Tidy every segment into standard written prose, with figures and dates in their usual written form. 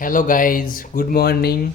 Hello guys, good morning.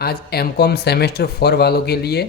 आज MCom semester 4 वालों के लिए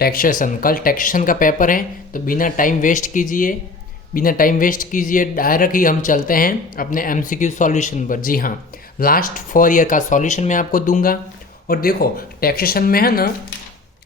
टैक्सेशन, कल टैक्सेशन का पेपर है, तो बिना टाइम वेस्ट कीजिए डायरेक्ट ही हम चलते हैं अपने एमसीक्यू सॉल्यूशन पर। जी हाँ, लास्ट 4 ईयर का सॉल्यूशन मैं आपको दूंगा। और देखो, टैक्सेशन में है ना,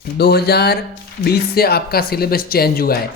2020 से आपका सिलेबस चेंज हुआ है,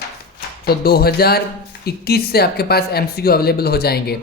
तो 2021 से आपके पास एमसीक्यू अवेलेबल हो जाएंगे।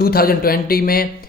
2020 में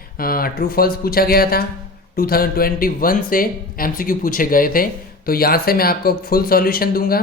ट्रू फॉल्स पूछा गया था, 2021 से एमसीक्यू पूछे गए थे, तो यहाँ से मैं आपको फुल सॉल्यूशन दूंगा।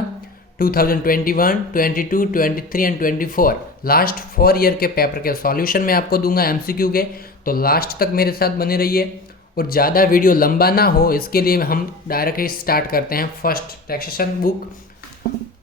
2021, 22, 23 एंड 24 लास्ट 4 ईयर के पेपर के सॉल्यूशन मैं आपको दूंगा एमसीक्यू के, तो लास्ट तक मेरे साथ बने रहिए। और ज़्यादा वीडियो लंबा ना हो इसके लिए हम डायरेक्टली स्टार्ट करते हैं फर्स्ट टैक्सेशन बुक।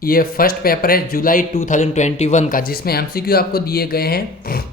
ये फर्स्ट पेपर है जुलाई 2021 का, जिसमें एमसीक्यू आपको दिए गए हैं,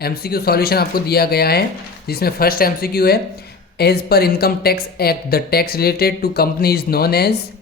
एमसीक्यू सॉल्यूशन आपको दिया गया है, जिसमें फर्स्ट एमसीक्यू है, as per income tax act the tax related to company is known as,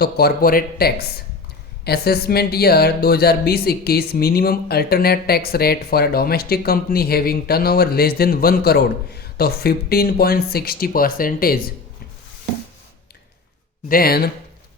तो corporate tax. Assessment year 2020-21 minimum alternate tax rate for a domestic company having turnover less than 1 crore, तो 15.60%। Then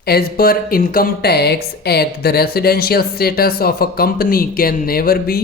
as per income tax act the residential status of a company can never be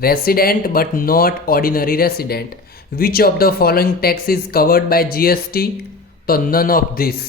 resident but not ordinary resident. Which of the following tax is covered by GST? तो none of this,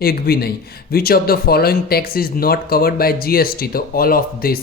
एक भी नहीं। Which of the following tax is not covered by GST? तो all of this.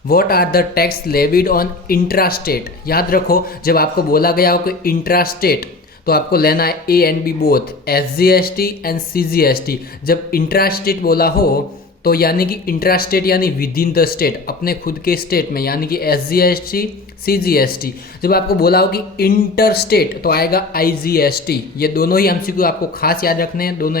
What are the tax levied on intrastate? याद रखो, जब आपको बोला गया हो कि इंट्रास्टेट, तो आपको लेना है A and B both, SGST and CGST। जब इंट्रास्टेट बोला हो तो यानी कि इंट्रास्टेट यानी विद इन द स्टेट, अपने खुद के स्टेट में, यानी कि SGST, CGST। जब आपको बोला हो कि इंटरस्टेट तो आएगा IGST। ये दोनों ही एमसीक्यू आपको खास याद रखने हैं, दोनों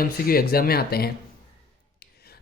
एमसीक्यू एग्जाम में आते हैं।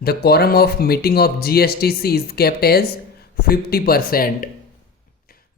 The quorum of meeting of GSTC is kept as 50%.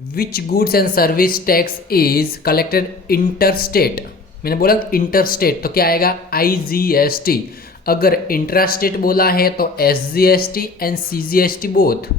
Which goods and service tax is collected interstate? मैंने बोला इंटरस्टेट, तो क्या आएगा? IGST। अगर इंट्रास्टेट बोला है तो SGST एंड CGST बोथ।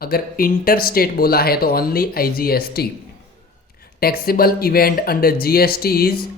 अगर इंटरस्टेट बोला है तो only IGST। Taxable event under GST is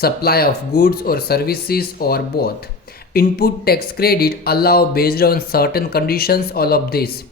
supply of goods और सर्विसेज और both. Input tax credit allow based on certain conditions, all of this.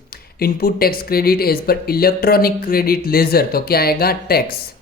Input tax credit as per electronic credit ledger, तो क्या आएगा? Tax.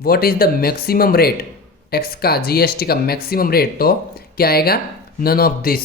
What is the maximum rate tax का, GST का maximum rate, तो क्या आएगा? None of this.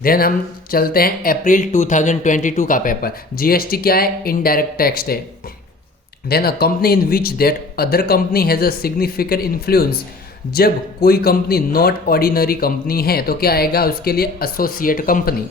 Then हम चलते हैं अप्रैल 2022 का पेपर। GST क्या है? इनडायरेक्ट टैक्स है। Then a company in which that other company has a significant influence, जब कोई कंपनी नॉट ऑर्डिनरी कंपनी है तो क्या आएगा? उसके लिए associate company.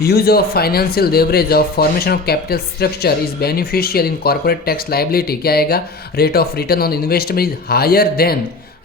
Use of financial leverage of formation of capital structure is beneficial in corporate tax liability, क्या आएगा? Rate of return on investment is higher than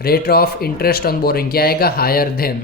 rate of interest on borrowing, क्या आएगा? Higher than.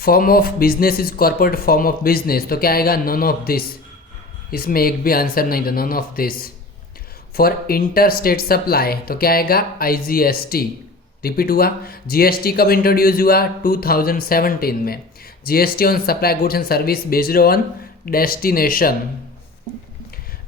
Form of business is corporate form of business, तो क्या आएगा? None of this। इसमें एक भी आंसर नहीं था, none of this। For interstate supply, तो क्या आएगा? IGST। रिपीट हुआ। GST कब इंट्रोड्यूस हुआ? 2017 में। GST on supply goods and service based on destination.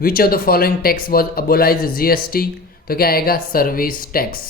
Which of the following tax was abolished GST? तो क्या आएगा? Service tax.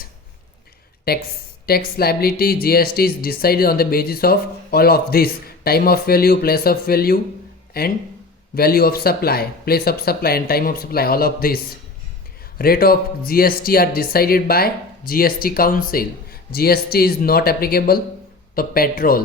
Tax liability GST is decided on the basis of all of this: time of value, place of value and value of supply, place of supply and time of supply, all of this. Rate of GST are decided by GST Council. GST is not applicable, तो petrol.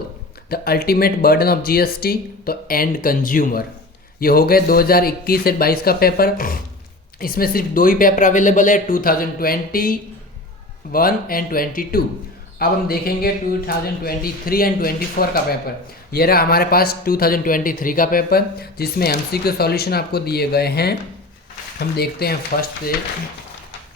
The ultimate burden of GST, तो and consumer. ये हो गए 2021 से 22 का paper. इसमें सिर्फ 2 ही paper available है, 2021 एंड 22। अब हम देखेंगे 2023 एंड 24 का पेपर। ये रहा हमारे पास 2023 का पेपर, जिसमें MCQ सॉल्यूशन आपको दिए गए हैं। हम देखते हैं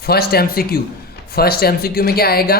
फर्स्ट MCQ में क्या आएगा?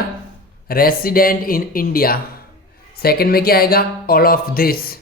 Resident in India. सेकंड में क्या आएगा? All of this.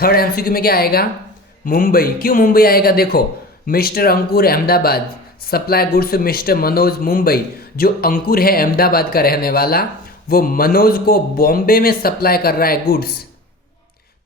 Third MCQ में क्या आएगा? मुंबई। क्यों मुंबई आएगा? देखो, mister Ankur Ahmedabad supply goods mister Manoj Mumbai. जो अंकुर है अहमदाबाद का रहने वाला, वो मनोज को बॉम्बे में सप्लाई कर रहा है गुड्स,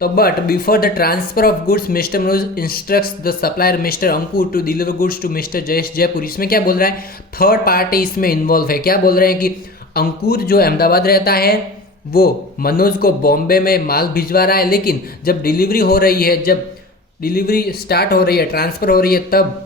तो but before the transfer of goods mister Manoj instructs the supplier mister Ankur to deliver goods to mister Jayesh Jaipur. इसमें क्या बोल रहा है, थर्ड पार्टी इसमें इन्वॉल्व है। क्या बोल रहे हैं कि अंकुर जो अहमदाबाद रहता है वो मनोज को बॉम्बे में माल भिजवा रहा है, लेकिन जब डिलीवरी हो रही है, जब डिलीवरी स्टार्ट हो रही है, ट्रांसफर हो रही है, तब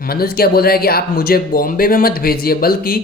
मनोज क्या बोल रहा है कि आप मुझे बॉम्बे में मत भेजिए, बल्कि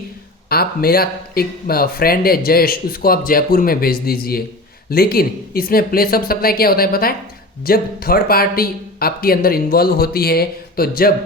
आप मेरा एक फ्रेंड है जयेश, उसको आप जयपुर में भेज दीजिए। लेकिन इसमें प्लेस ऑफ सप्लाई क्या होता है पता है, जब थर्ड पार्टी आपके अंदर इन्वॉल्व होती है, तो जब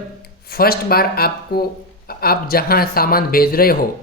फर्स्ट बार आपको आप जहां सामान भेज रहे हो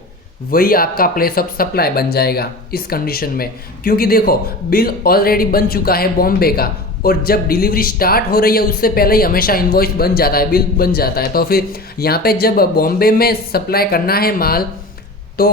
वही आपका प्लेस ऑफ सप्लाई बन जाएगा इस कंडीशन में। क्योंकि देखो बिल ऑलरेडी बन चुका है बॉम्बे का, और जब डिलीवरी स्टार्ट हो रही है उससे पहले ही हमेशा इनवॉइस बन जाता है, बिल बन जाता है। तो फिर यहाँ पे जब बॉम्बे में सप्लाई करना है माल, तो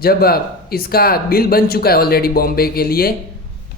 जब इसका बिल बन चुका है ऑलरेडी बॉम्बे के लिए,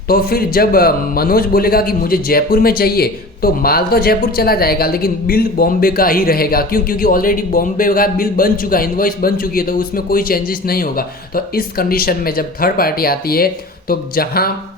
तो फिर जब मनोज बोलेगा कि मुझे जयपुर में चाहिए, तो माल तो जयपुर चला जाएगा लेकिन बिल बॉम्बे का ही रहेगा। क्यों? क्योंकि ऑलरेडी बॉम्बे का बिल बन चुका है, इनवॉइस बन चुकी है, तो उसमें कोई चेंजेस नहीं होगा। तो इस कंडीशन में जब थर्ड पार्टी आती है, तो जहाँ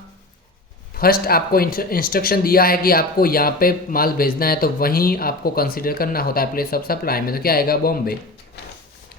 फर्स्ट आपको इंस्ट्रक्शन दिया है कि आपको यहाँ पे माल भेजना है, तो वहीं आपको कंसिडर करना होता है प्लेस ऑफ सप्लाई में। तो क्या आएगा? बॉम्बे।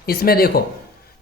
इसमें देखो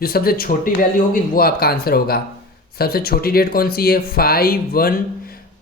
जो सबसे छोटी वैल्यू होगी वो आपका आंसर होगा। सबसे छोटी डेट कौन सी है? 5/1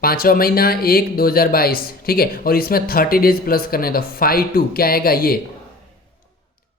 5वां महीना 1/2022, ठीक है। और इसमें 30 डेज प्लस करना है, तो 5/2 क्या आएगा? ये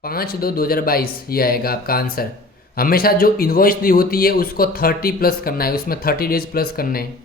5/2/2022 ये आएगा आपका आंसर। हमेशा जो इन्वॉइस दी होती है उसको 30 प्लस करना है, उसमें 30 डेज प्लस करने हैं।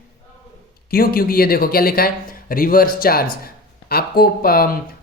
क्यों? क्योंकि ये देखो क्या लिखा है, रिवर्स चार्ज। आपको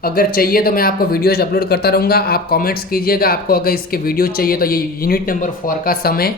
अगर चाहिए तो मैं आपको वीडियोज अपलोड करता रहूँगा, आप कमेंट्स कीजिएगा। आपको अगर इसके वीडियो चाहिए तो ये यूनिट नंबर 4 का सम है।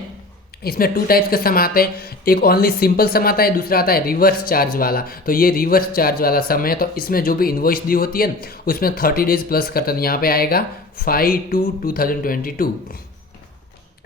इसमें 2 टाइप्स के सम आते हैं, एक ओनली सिंपल सम आता है, दूसरा आता है रिवर्स चार्ज वाला। तो ये रिवर्स चार्ज वाला सम है, तो इसमें जो भी इन्वॉइस दी होती है उसमें 30 डेज प्लस करते हैं। यहाँ पे आएगा 5/2/2022।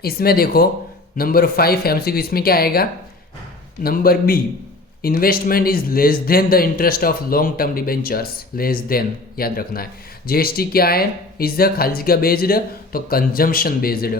इसमें देखो नंबर 5 MCQ, इसमें क्या आएगा? Number B, investment is less than the interest of long term debentures. Less than याद रखना है। जीएसटी क्या है? इज द खालजी का बेस्ड, तो कंजम्पशन बेस्ड।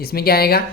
इसमें क्या आएगा?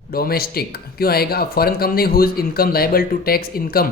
डोमेस्टिक। क्यों आएगा? Foreign company whose income liable to tax income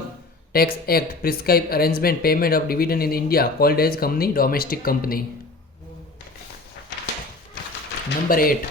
tax act prescribe arrangement payment of dividend in India called as company domestic company. Number 8,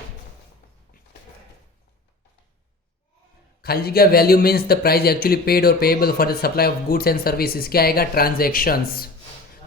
खालजी का value means the price actually paid or payable for the supply of goods and services. क्या आएगा? Transactions.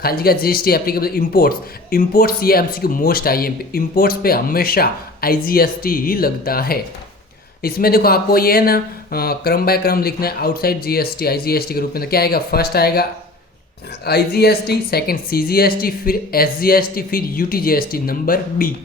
खालजी का GST applicable imports. Imports ये MCQ most आई है, imports पे हमेशा आईजीएसटी ही लगता है। इसमें देखो आपको ये है ना क्रम बाय क्रम लिखना है, आउटसाइड जीएसटी आईजीएसटी के रूप में। तो क्या आएगा? फर्स्ट आएगा आईजीएसटी, सेकंड सीजीएसटी, फिर एसजीएसटी, फिर UTGST. Number B,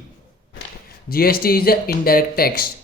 GST is a indirect tax,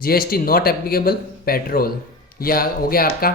GST not applicable petrol. यह हो गया आपका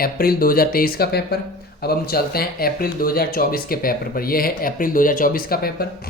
अप्रैल 2023 का पेपर। अब हम चलते हैं अप्रैल 2024 के पेपर पर। यह है अप्रैल 2024 का पेपर।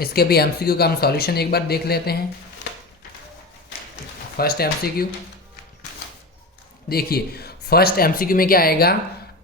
इसके भी एमसीक्यू का हम सॉल्यूशन एक बार देख लेते हैं। फर्स्ट एमसीक्यू देखिए, फर्स्ट एमसीक्यू में क्या आएगा?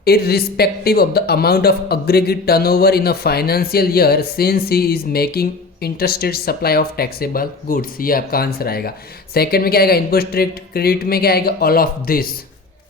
Irrespective of the amount of aggregate turnover in a financial year since he is making interested supply of taxable goods, ये आपका आंसर आएगा। सेकंड में क्या आएगा? इनपुट क्रेडिट में क्या आएगा? All of this.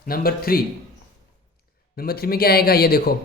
नंबर 3 में क्या आएगा? ये देखो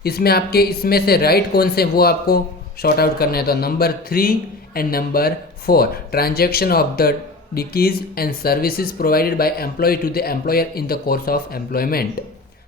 इसमें आपके इसमें से राइट कौन से वो आपको शॉर्ट आउट करना है। तो number 3 and number 4, transaction of the डिकीज and services provided by employee to the employer in the course of employment.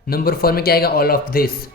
Number 4 में क्या आएगा? All of this.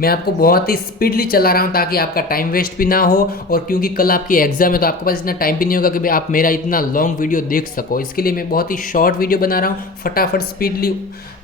मैं आपको बहुत ही स्पीडली चला रहा हूँ ताकि आपका टाइम वेस्ट भी ना हो, और क्योंकि कल आपकी एग्जाम है तो आपके पास इतना टाइम भी नहीं होगा कि भाई आप मेरा इतना लॉन्ग वीडियो देख सको। इसके लिए मैं बहुत ही शॉर्ट वीडियो बना रहा हूँ, फटाफट स्पीडली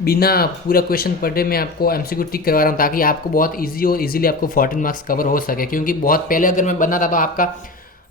बिना पूरा क्वेश्चन पढ़े मैं आपको एमसीक्यू टिक करवा रहा हूँ, ताकि आपको बहुत ईजी और ईजिली आपको 14 मार्क्स कवर हो सके। क्योंकि बहुत पहले अगर मैं बनाता तो आपका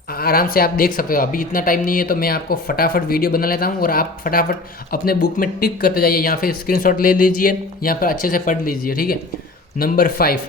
आराम से आप देख सकते हो, अभी इतना टाइम नहीं है, तो मैं आपको फटाफट वीडियो बना लेता हूँ और आप फटाफट अपने बुक में टिक करते जाइए, या फिर स्क्रीनशॉट ले लीजिए, यहाँ पर अच्छे से पढ़ लीजिए, ठीक है। नंबर 5,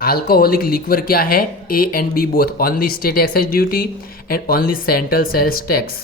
अल्कोहलिक लिक्वर क्या है? A and B both, only state excise duty and only central sales tax.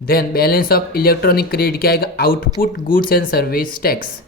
Then balance of electronic credit क्या आएगा? Output goods and service tax.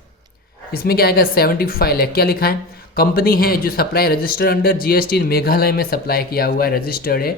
इसमें क्या आएगा? 75 लाख। क्या लिखा है? कंपनी है जो supply registered under GST Meghalaya में सप्लाई किया हुआ है, रजिस्टर्ड है।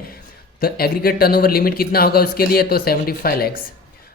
तो एग्रीगेट टर्नओवर लिमिट कितना होगा उसके लिए? तो 75 lakh.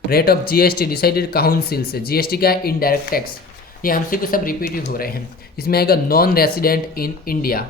Rate of GST decided council से। जीएसटी क्या है? Indirect tax. ये एमसीक्यू सब रिपीट हो रहे हैं। इसमें आएगा non resident in India.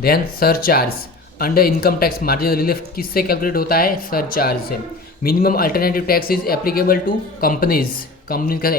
Then surcharge under income tax marginal relief किससे कैलकुलेट होता है? सरचार्ज से। Minimum alternative tax is applicable to companies. Company का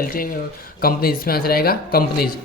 कंपनीज, इसमें आंसर आएगा कंपनीज।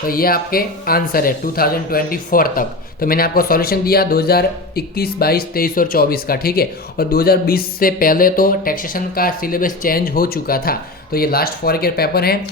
तो ये आपके आंसर है 2024 तक। तो मैंने आपको सॉल्यूशन दिया 2021, 22, 23 और 24 का, ठीक है। और 2020 से पहले तो टैक्सेशन का सिलेबस चेंज हो चुका था। तो ये लास्ट 4 ईयर पेपर है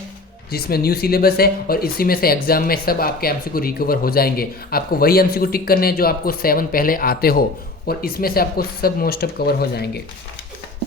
जिसमें न्यू सिलेबस है, और इसी में से एग्जाम में सब आपके एमसीक्यू रिकवर हो जाएंगे। आपको वही एमसीक्यू टिक करने हैं जो आपको 7 पहले आते हो, और इसमें से आपको सब मोस्ट ऑफ कवर हो जाएंगे,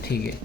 ठीक है।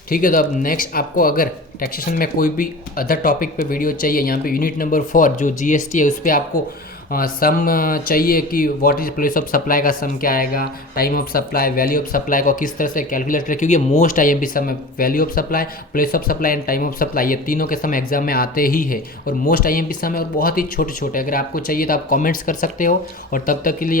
ठीक है, तो अब नेक्स्ट आपको अगर टैक्सेशन में कोई भी अदर टॉपिक पे वीडियो चाहिए, यहाँ पे यूनिट नंबर 4 जो जीएसटी है उस पर आपको सम चाहिए कि what is place of supply का सम क्या आएगा, time of supply, value of supply को किस तरह से कैलकुलेट करें, क्योंकि मोस्ट आईएमपी सम है। Value of supply, place of supply and time of supply, ये तीनों के सम एग्जाम में आते ही है, और मोस्ट आईएमपी सम है, और बहुत ही छोटे छोटे। अगर आपको चाहिए तो आप कमेंट्स कर सकते हो, और तब तक के लिए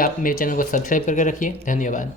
आप मेरे चैनल को सब्सक्राइब करके रखिए। धन्यवाद।